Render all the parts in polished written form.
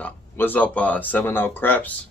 No. What's up, 7 Out Craps?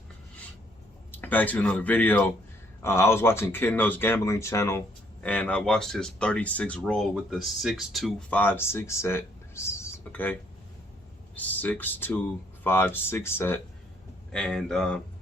Back to another video. I was watching Kid Knows Gambling channel, and I watched his 36 roll with the 6256 set. Okay, 6256 set, and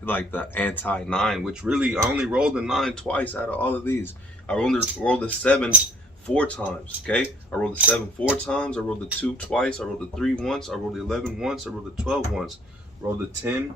like the anti-9, which really I only rolled the 9 twice out of all of these. I rolled the 7 4 times. Okay, I rolled the 7 4 times. I rolled the 2 twice. I rolled the 3 once. I rolled the 11 once. I rolled the 12 once. Rolled the 10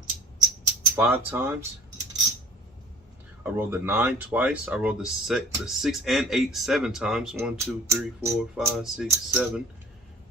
5 times. I rolled the 9 twice. I rolled the 6 and 8 7 times. 1 2 3 4 5 6 7.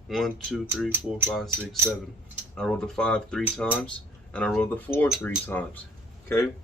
1 2 3 4 5 6 7. I rolled the 5 3 times, and I rolled the 4 3 times. Okay,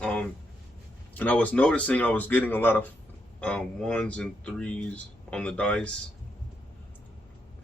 and I was noticing I was getting a lot of 1s and 3s on the dice,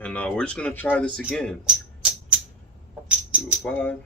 and we're just gonna try this again. Do a 5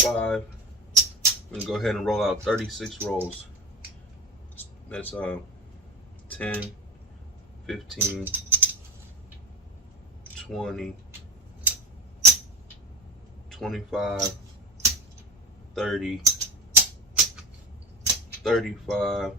5. I'm gonna go ahead and roll out 36 rolls. That's 10 15 20 25 30 35.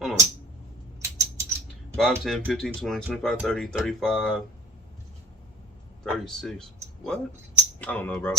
Hold on. 5 10 15 20 25 30 35 36. What? I don't know, bro.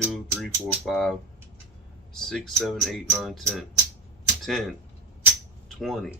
2 3 4 5 6 7 8 9 10 10 20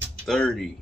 30.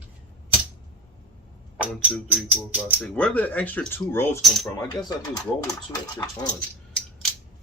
1 2 3 4 5 6. Where did the extra 2 rolls come from? I guess I just rolled it 2 extra times.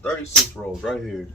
36 rolls right here.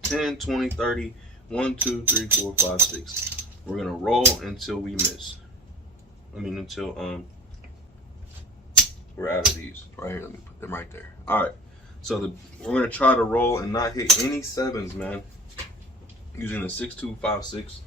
10 20 30. 1 2 3 4 5 6. We're gonna roll until we miss. I mean, until we're out of these. Right here. Let me put them right there. All right. So we're gonna try to roll and not hit any 7s, man. Using the 6256.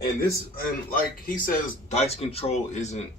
And this, and like he says, dice control isn't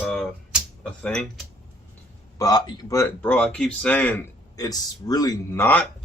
a thing. But bro, I keep saying it's really not.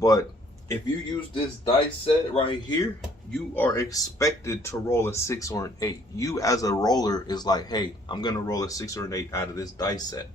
But if you use this dice set right here, you are expected to roll a 6 or an 8. You as a roller is like, hey, I'm gonna roll a 6 or an 8 out of this dice set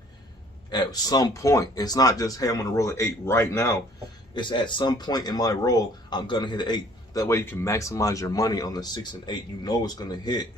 at some point. It's not just, hey, I'm gonna roll an 8 right now. It's at some point in my roll, I'm gonna hit an 8. That way you can maximize your money on the 6 and 8. You know it's gonna hit.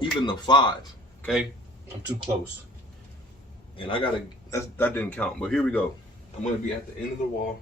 Even the 5. Okay, I'm too close, and I gotta. That didn't count. But here we go. I'm gonna be at the end of the wall,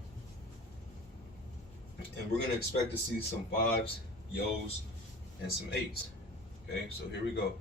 and we're gonna expect to see some 5s, yos, and some 8s. Okay, so here we go.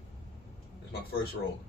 That's my first roll.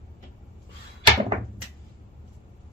There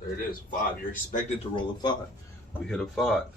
it is, 5. You're expected to roll a 5. We hit a 5.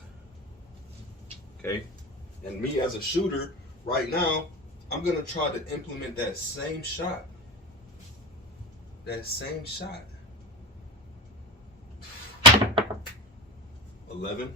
Okay, and me as a shooter right now, I'm gonna try to implement that same shot. That same shot. 11.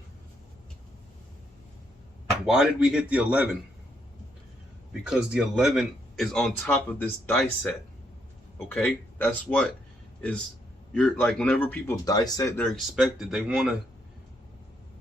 Why did we hit the 11? Because the 11 is on top of this dice set. Okay, that's what is. You're like, whenever people dice set, they're expected. They want to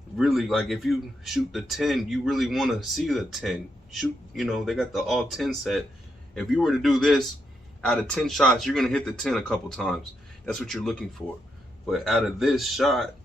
really, like, if you shoot the 10, you really want to see the 10. Shoot, you know, they got the all 10 set. If you were to do this, out of 10 shots, you're gonna hit the 10 a couple times. That's what you're looking for. But out of this shot,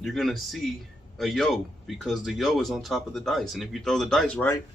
you're gonna see a yo, because the yo is on top of the dice, and if you throw the dice right,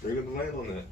they're gonna land on that.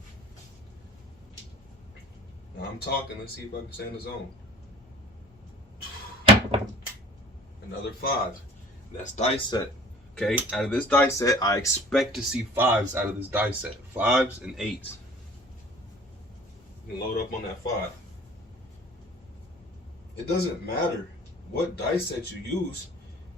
Now I'm talking. Let's see if I can stay in the zone. Another 5. That's dice set. Okay, out of this dice set, I expect to see 5s out of this dice set. 5s and 8s. You can load up on that 5. It doesn't matter what dice set you use.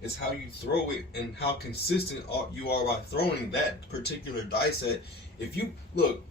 It's how you throw it and how consistent you are by throwing that particular dice set. If you look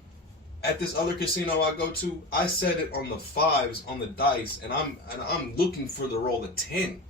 at this other casino I go to, I set it on the 5s on the dice, and I'm looking for the roll of 10.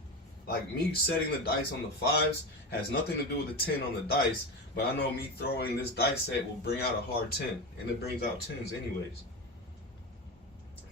Like, me setting the dice on the 5s has nothing to do with the 10 on the dice, but I know me throwing this dice set will bring out a hard 10, and it brings out 10s anyways.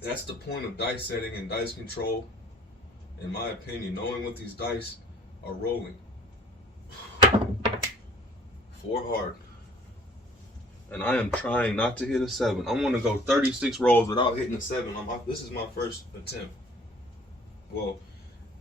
That's the point of dice setting and dice control, in my opinion, knowing what these dice are rolling. 4 hard. And I am trying not to hit a 7. I want to go 36 rolls without hitting a 7. This is my first attempt. Well,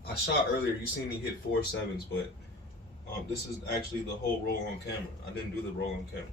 I shot earlier. You seen me hit 4 7s, but this is actually the whole roll on camera. I didn't do the roll on camera.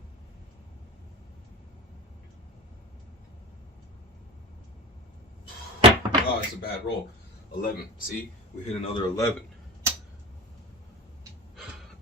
Oh, it's a bad roll. 11. See, we hit another 11.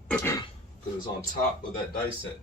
Because it's on top of that dice set.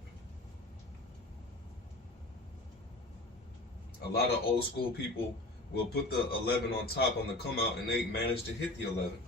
A lot of old school people will put the 11 on top on the come out and they manage to hit the 11.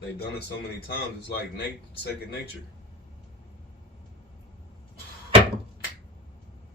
They've done it so many times, it's like second nature.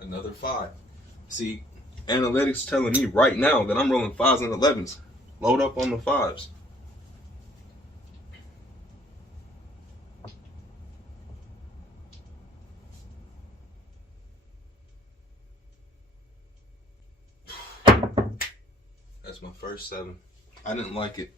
Another 5. See, analytics telling me right now that I'm rolling 5s and 11s. Load up on the 5s. That's my first 7. I didn't like it.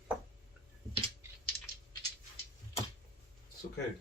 It's okay.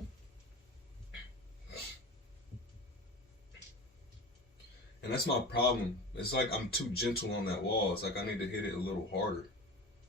And that's my problem. It's like I'm too gentle on that wall. It's like I need to hit it a little harder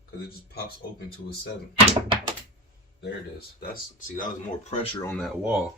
because it just pops open to a 7. There it is. See, that was more pressure on that wall.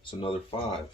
It's another 5.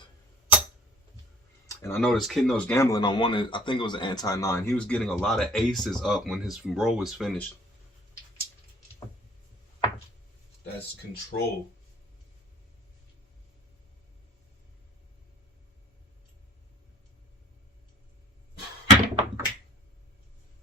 And I noticed Kid Knows Gambling on one, I think it was an anti-9. He was getting a lot of aces up when his roll was finished. That's control.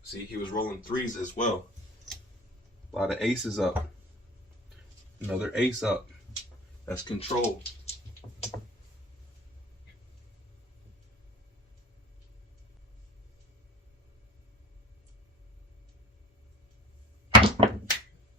See, he was rolling 3s as well. A lot of aces up. Another ace up. That's control.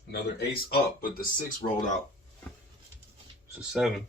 Another ace up, but the 6 rolled out. It's a 7.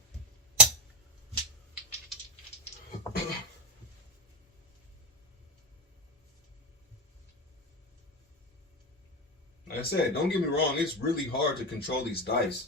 Like I said, don't get me wrong, it's really hard to control these dice.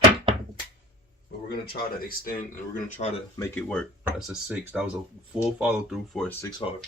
But we're going to try to extend and we're going to try to make it work. That's a 6. That was a full follow through for a 6 hard.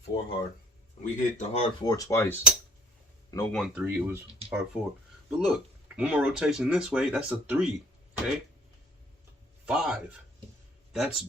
Four hard. We hit the hard 4 twice. No 1-3. It was hard 4. But look, one more rotation this way. That's a 3. Okay. 5. That's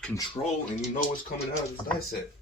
control, and you know what's coming out of this dice set.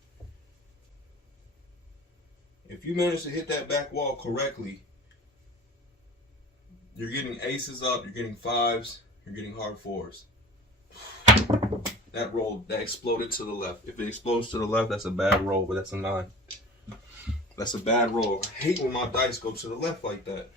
If you manage to hit that back wall correctly, you're getting aces up. You're getting 5s. You're getting hard 4s. That roll, that exploded to the left. If it explodes to the left, that's a bad roll, but that's a 9. That's a bad roll. I hate when my dice go to the left like that.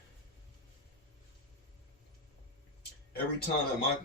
Every time at my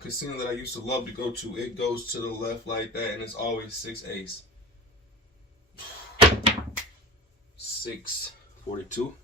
casino that I used to love to go to, it goes to the left like that, and it's always 6 ace. 642.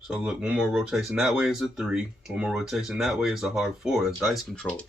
So look, one more rotation that way is a 3. One more rotation that way is a hard 4. That's dice control.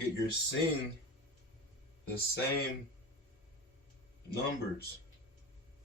You're seeing the same numbers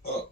up.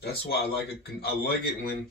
That's why I like it when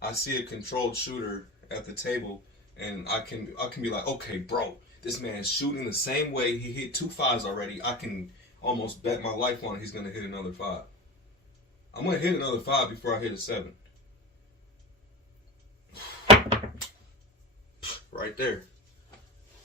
I see a controlled shooter at the table, and I can be like, okay, bro, this man's shooting the same way. He hit 2 5s already. I can almost bet my life on it. He's gonna hit another 5. I'm gonna hit another 5 before I hit a 7. Right there.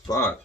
5.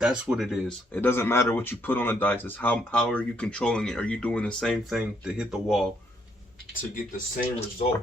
That's what it is. It doesn't matter what you put on the dice. It's how are you controlling it? Are you doing the same thing to hit the wall to get the same result?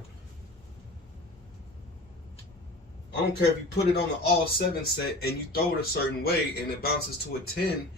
I don't care if you put it on the all 7 set and you throw it a certain way and it bounces to a 10.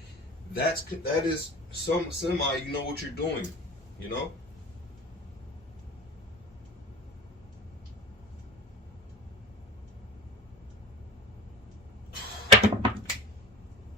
That is some semi. You know what you're doing. You know.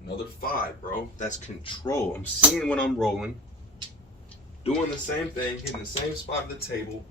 Another 5, bro. That's control. I'm seeing when I'm rolling, doing the same thing, hitting the same spot at the table,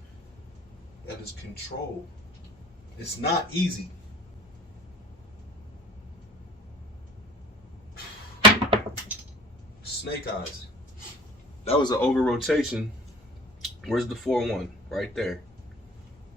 That is control. It's not easy. Snake eyes. That was an over rotation. Where's the 4-1? Right there.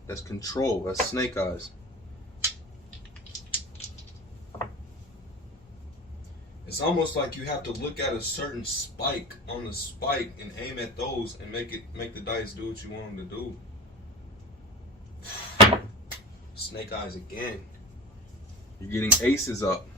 That's control. That's snake eyes. It's almost like you have to look at a certain spike on the spike and aim at those and make the dice do what you want them to do. Snake eyes again. You're getting aces up.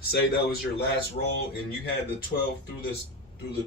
Say that was your last roll and you had the 12 through the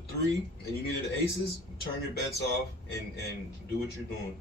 3 and you needed the aces. Turn your bets off and do what you're doing.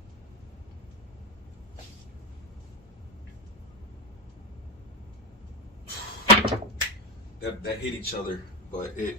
That hit each other, but it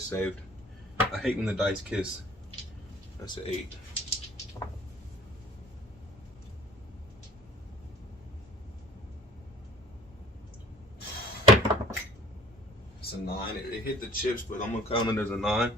saved. I hate when the dice kiss. That's an 8. It's a 9. It hit the chips, but I'm gonna count it as a 9.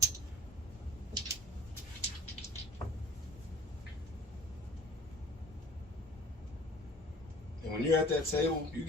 And when you're at that table, you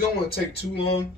don't want to take too long,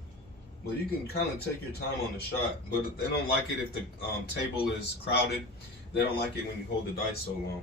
but you can kind of take your time on the shot. But they don't like it if the table is crowded. They don't like it when you hold the dice so long.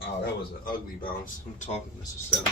Oh, that was an ugly bounce. I'm talking. This is 7.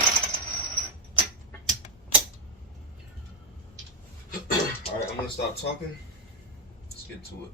All right, I'm gonna stop talking. Let's get to it.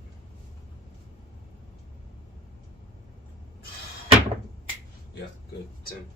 Yeah, good. 10.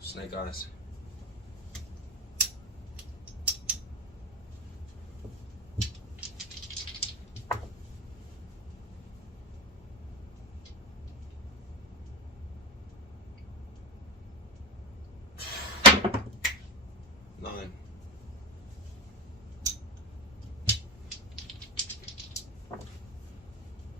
Snake eyes.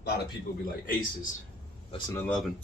A lot of people be like aces. That's an 11.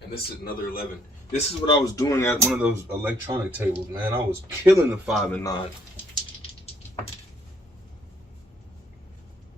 And this is another 11. This is what I was doing at one of those electronic tables, man. I was killing the 5 and 9.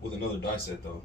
With another die set though.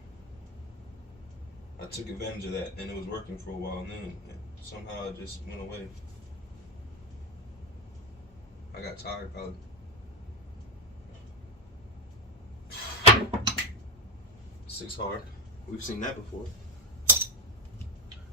I took advantage of that and it was working for a while, and then somehow it just went away. I got tired probably. Six hard. We've seen that before.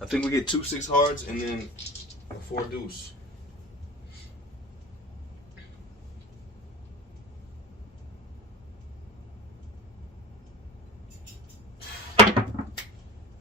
I think we get 2 6 hards and then a 4 deuce.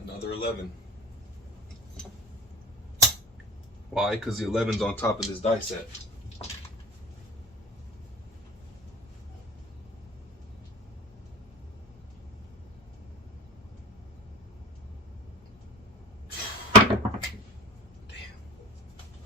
Another 11. Why? Because the 11's on top of this die set.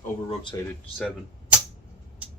Over rotated 7.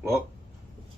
Well,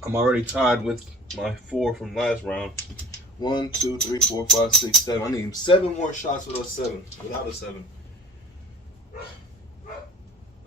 I'm already tied with my 4 from last round. 1, 2, 3, 4, 5, 6, 7. I need 7 more shots with a 7. Without a 7.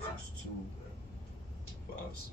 6, 2, 5, 6.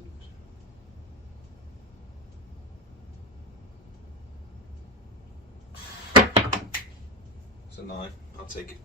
It's a 9. I'll take it.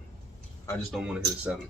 I just don't want to hit a 7.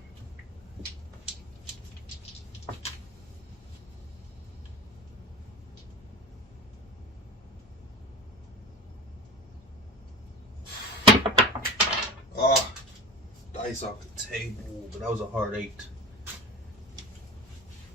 Dice off the table, but that was a hard 8.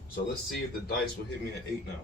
So let's see if the dice will hit me at 8 now.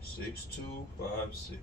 6, 2, 5, 6.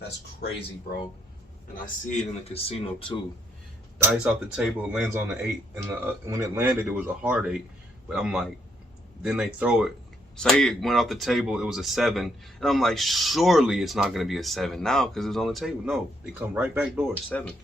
That's crazy, bro. And I see it in the casino too. Dice off the table, it lands on the 8, and when it landed, it was a hard 8. But I'm like, then they throw it. Say it went off the table, it was a 7, and I'm like, surely it's not gonna be a 7 now because it was on the table. No, they come right back door, 7.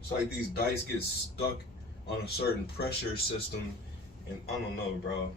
It's like these dice get stuck on a certain pressure system, and I don't know, bro.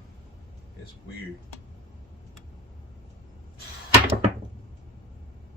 It's weird.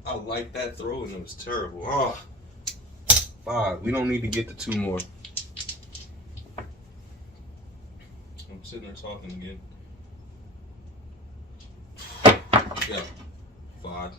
I like that throw, and it was terrible. Oh, 5. We don't need to get to 2 more. I'm sitting there talking again. Yeah, 5.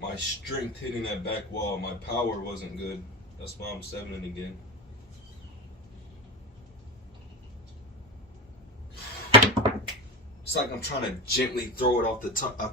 My strength hitting that back wall, my power wasn't good. That's why I'm 7ing again. It's like I'm trying to gently throw it off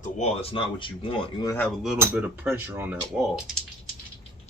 the wall. It's not what you want. You want to have a little bit of pressure on that wall,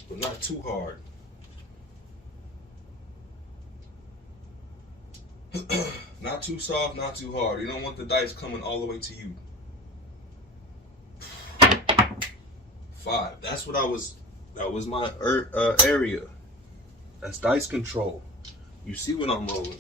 but not too hard. Not too soft, not too hard. You don't want the dice coming all the way to you. 5. That's what I was. That was my area. That's dice control. You see what I'm rolling.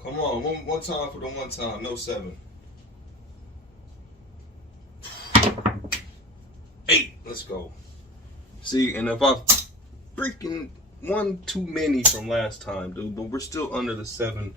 Come on, one time for the one time. No 7. 8. Let's go. See, and if I freaking 1 too many from last time, dude, but we're still under the 7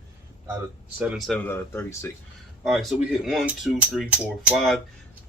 out of 7 sevens out of 36. All right, so we hit 1, 2, 3, 4, 5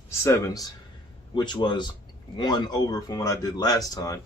7s, which was 1 over from what I did last time.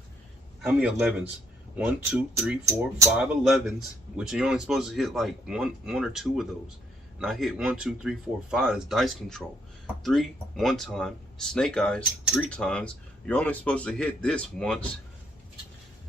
How many 11s? 1, 2, 3, 4, 5 11s, which you're only supposed to hit like one or 2 of those. And I hit 1, 2, 3, 4, 5. That's dice control. 3 1 time. Snake eyes 3 times. You're only supposed to hit this once,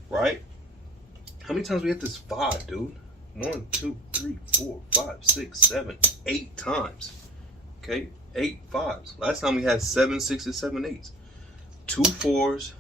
right? How many times we hit this 5, dude? 1, 2, 3, 4, 5, 6, 7, 8 times. Okay, 8 5s. Last time we had 7 6s, 7 8s. 2 4s,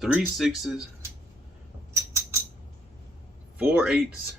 3 6s, 4 8s,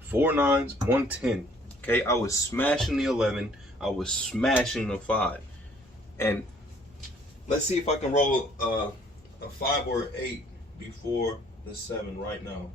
4 9s, 1 10. Okay, I was smashing the 11. I was smashing the 5. And let's see if I can roll a 5 or 8 before the 7 right now.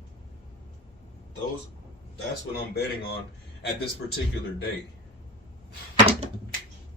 That's what I'm betting on at this particular day.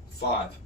5.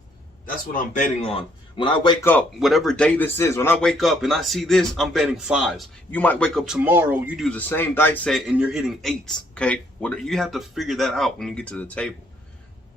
That's what I'm betting on. When I wake up, whatever day this is, when I wake up and I see this, I'm betting 5s. You might wake up tomorrow, you do the same dice set, and you're hitting 8s. Okay, you have to figure that out when you get to the table.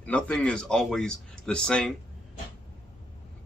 Nothing is always the same.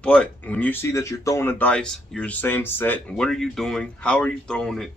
But when you see that you're throwing a dice, your same set, what are you doing? How are you throwing it?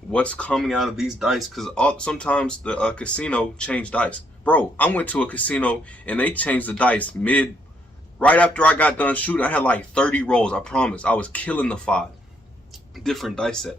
What's coming out of these dice? Because sometimes the casino change dice. Bro, I went to a casino and they changed the dice right after I got done shooting. I had like 30 rolls. I promise. I was killing the 5. Different dice set.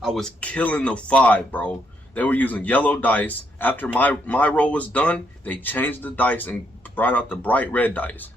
I was killing the 5, bro. They were using yellow dice. After my roll was done, they changed the dice and brought out the bright red dice.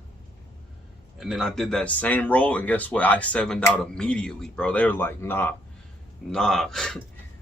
And then I did that same roll, and guess what? I 7'd out immediately, bro. They were like, nah.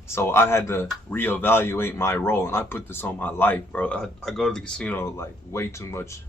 So I had to reevaluate my role, and I put this on my life, bro. I go to the casino like way too much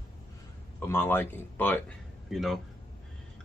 of my liking, but you know,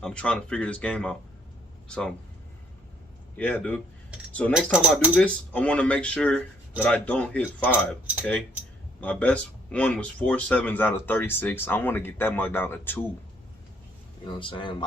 I'm trying to figure this game out. So yeah, dude. So next time I do this, I want to make sure that I don't hit 5. Okay, my best one was 4 7s out of 36. I want to get that mug down to 2. You know what I'm saying?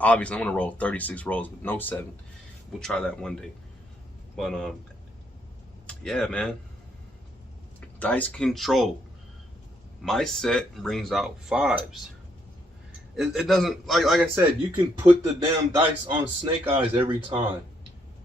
Obviously, I want to roll 36 rolls with no 7. We'll try that one day. But yeah, man. Dice control. My set brings out 5s. It doesn't, like I said, you can put the damn dice on snake eyes every time,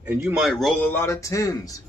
and you might roll a lot of 10s.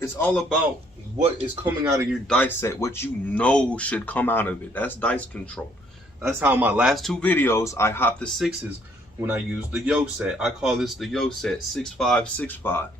It's all about what is coming out of your dice set, what you know should come out of it. That's dice control. That's how my last 2 videos, I hopped the 6s when I used the yo set. I call this the yo set, 6-5-6-5,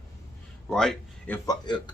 right? If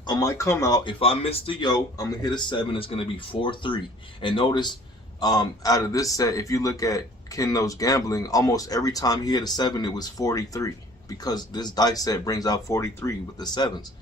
I might come out, if I miss the yo, I'm gonna hit a 7. It's gonna be 4-3. And notice, out of this set, if you look at Ken Knows Gambling, almost every time he hit a 7, it was 43, because this dice set brings out 43 with the 7s,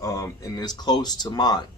and it's close to mine.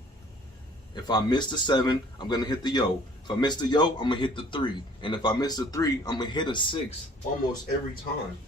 If I miss the 7, I'm gonna hit the yo. If I miss the yo, I'm gonna hit the 3. And if I miss the 3, I'm gonna hit a 6 almost every time.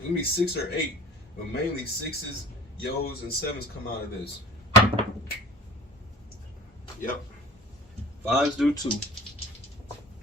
It can be 6 or 8, but mainly 6s, yos, and 7s come out of this. Yep. 5s do too.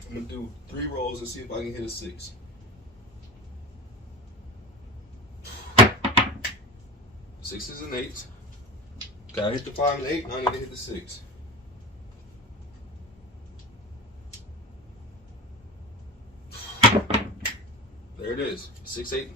I'm gonna do 3 rolls and see if I can hit a 6. Sixes and 8s. Okay, I hit the 5 and 8, now I need to hit the 6. There it is. 6, 8,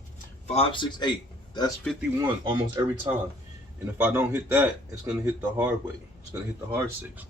5, 6, 8. That's 51 almost every time. And if I don't hit that, it's gonna hit the hard way. It's gonna hit the hard 6.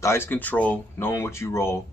Dice control, knowing what you roll,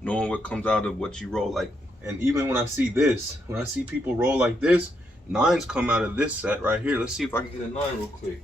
knowing what comes out of what you roll. Like, and even when I see this, when I see people roll like this, 9s come out of this set right here. Let's see if I can get a 9 real quick.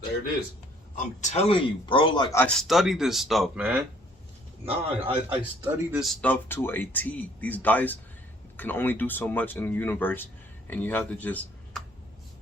There it is. I'm telling you, bro, like, I study this stuff, man. 9, I study this stuff to a T. These dice can only do so much in the universe, and you have to just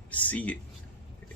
see it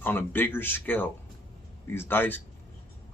on a bigger scale. These dice,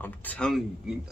I'm telling you,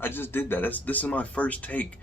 I just did that. This is my first take.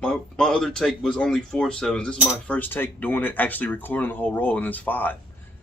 My other take was only 4 7s. This is my first take doing it, actually recording the whole roll, and it's 5.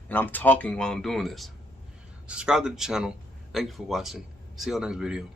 And I'm talking while I'm doing this. Subscribe to the channel. Thank you for watching. See you on the next video.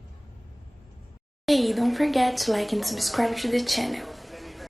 Hey, don't forget to like and subscribe to the channel.